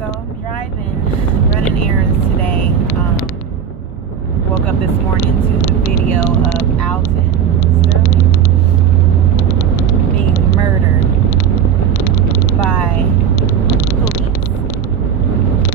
So I'm driving, running errands today. Woke up this morning to the video of Alton being murdered by police.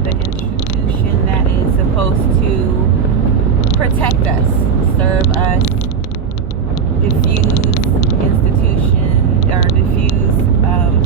The institution that is supposed to protect us, serve us, diffuse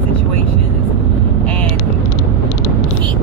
situations, and keep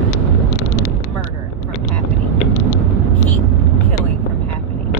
murder from happening, keep killing from happening,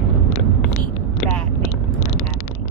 keep bad things from happening.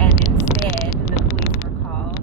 And instead, the police were called,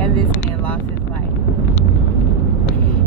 and this man lost his life.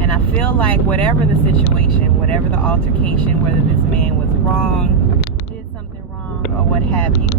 And I feel like whatever the situation, whatever the altercation, whether this man was wrong, did something wrong, or what have you,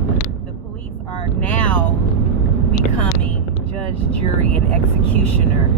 the police are now becoming judge, jury, and executioner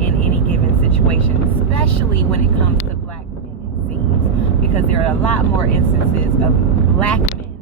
in any given situation, especially when it comes to black men, it seems, because there are a lot more instances of black men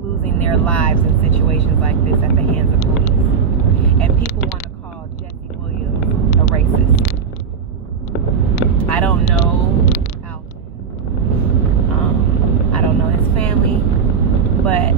losing their lives in situations like this at the hands of police. And people want to call Jesse Williams a racist. I don't know Alton. I don't know his family, but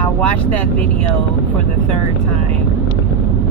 I watched that video for the third time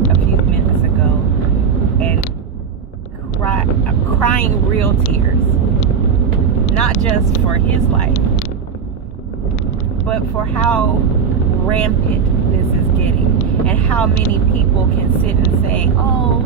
a few minutes ago and crying real tears, not just for his life, but for how rampant this is getting, and how many people can sit and say, oh,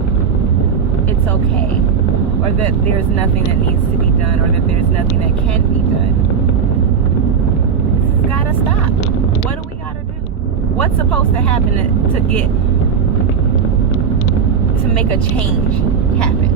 it's okay, or that there's nothing that needs to be done, or that there's nothing that can be done. This has got to stop. What do we got to do? What's supposed to happen to make a change happen?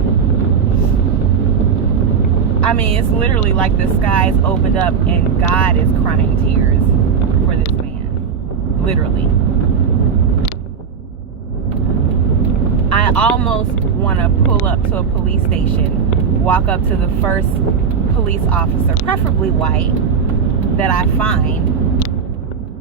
I mean, it's literally like the skies opened up and God is crying tears for this man. Literally. I almost want to pull up to a police station, walk up to the first police officer, preferably white, that I find,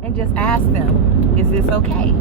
and just ask them, is this okay?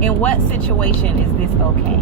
In what situation is this okay?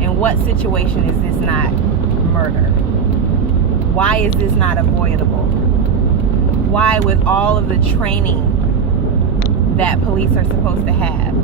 In what situation is this not murder? Why is this not avoidable? Why, with all of the training that police are supposed to have,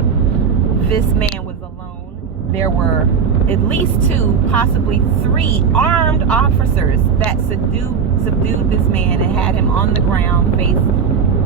this man was alone? There were at least 2, possibly 3 armed officers that subdued this man and had him on the ground,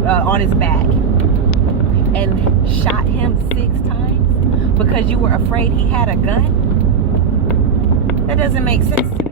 on his back, and shot him 6 times because you were afraid he had a gun? That doesn't make sense to me.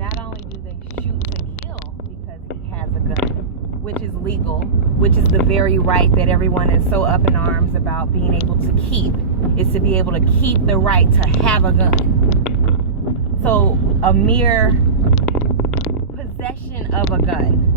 Not only do they shoot to kill because he has a gun, which is legal, which is the very right that everyone is so up in arms about being able to keep, is to be able to keep the right to have a gun. So a mere possession of a gun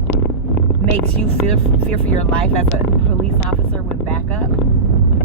makes you fear for your life as a police officer with backup,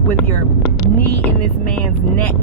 with your knee in this man's neck.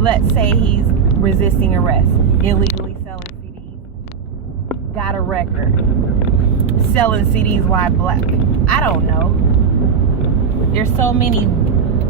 Let's say he's resisting arrest, illegally selling CDs, got a record, selling CDs while black. I don't know. There's so many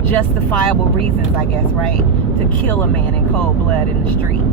justifiable reasons, I guess, right, to kill a man in cold blood in the street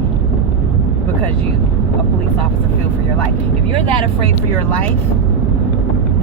because you, a police officer, feel for your life. If you're that afraid for your life,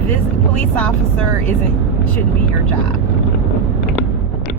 this police officer shouldn't be your job.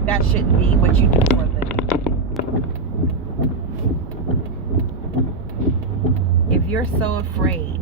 That shouldn't be what you do for a living. If you're so afraid,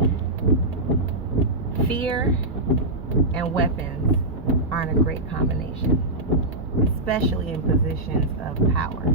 fear and weapons aren't a great combination, especially in positions of power.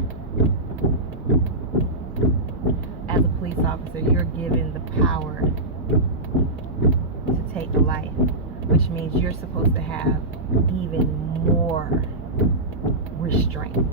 As a police officer, you're given the power to take a life, which means you're supposed to have even more restraint.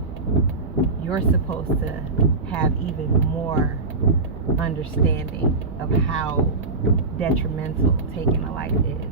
You're supposed to have even more understanding of how detrimental taking a life is.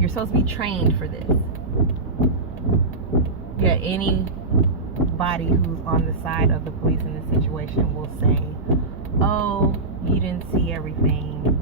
You're supposed to be trained for this. Yet anybody who's on the side of the police in this situation will say, oh, you didn't see everything.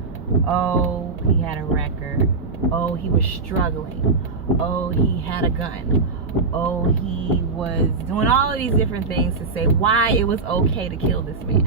Oh, he had a record. Oh, he was struggling. Oh, he had a gun. Oh, he was doing all of these different things to say why it was okay to kill this man.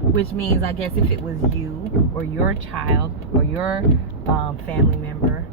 Which means, I guess, if it was you or your child or your family member,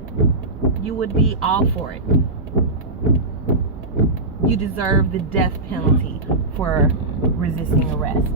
you would be all for it. You deserve the death penalty for resisting arrest.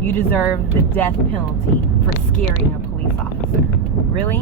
You deserve the death penalty for scaring a police officer. Really?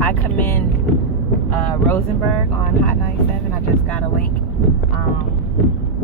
I commend Rosenberg on Hot 97. I just got a link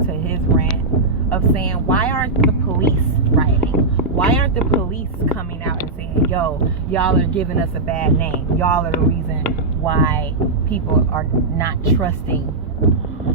to his rant of saying, why aren't the police rioting? Why aren't the police coming out and saying, yo, y'all are giving us a bad name. Y'all are the reason why people are not trusting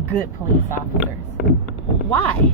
good police officers. Why?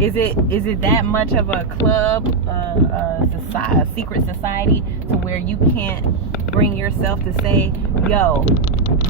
Is it that much of a club, a secret society, to where you can't bring yourself to say, yo,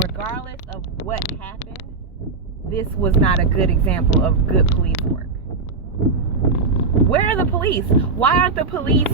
regardless of what happened, this was not a good example of good police work? Where are the police? Why aren't the police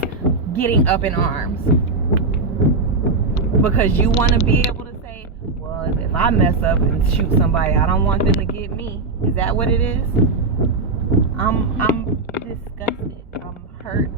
getting up in arms? Because you want to be able to say, well, if I mess up and shoot somebody, I don't want them to get me. Is that what it is? I'm disgusted. I'm hurt.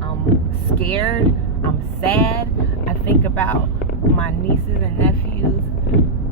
I'm scared. I'm sad. I think about my nieces and nephews,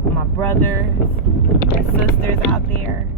my brothers and sisters out there.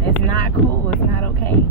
It's not cool. It's not okay.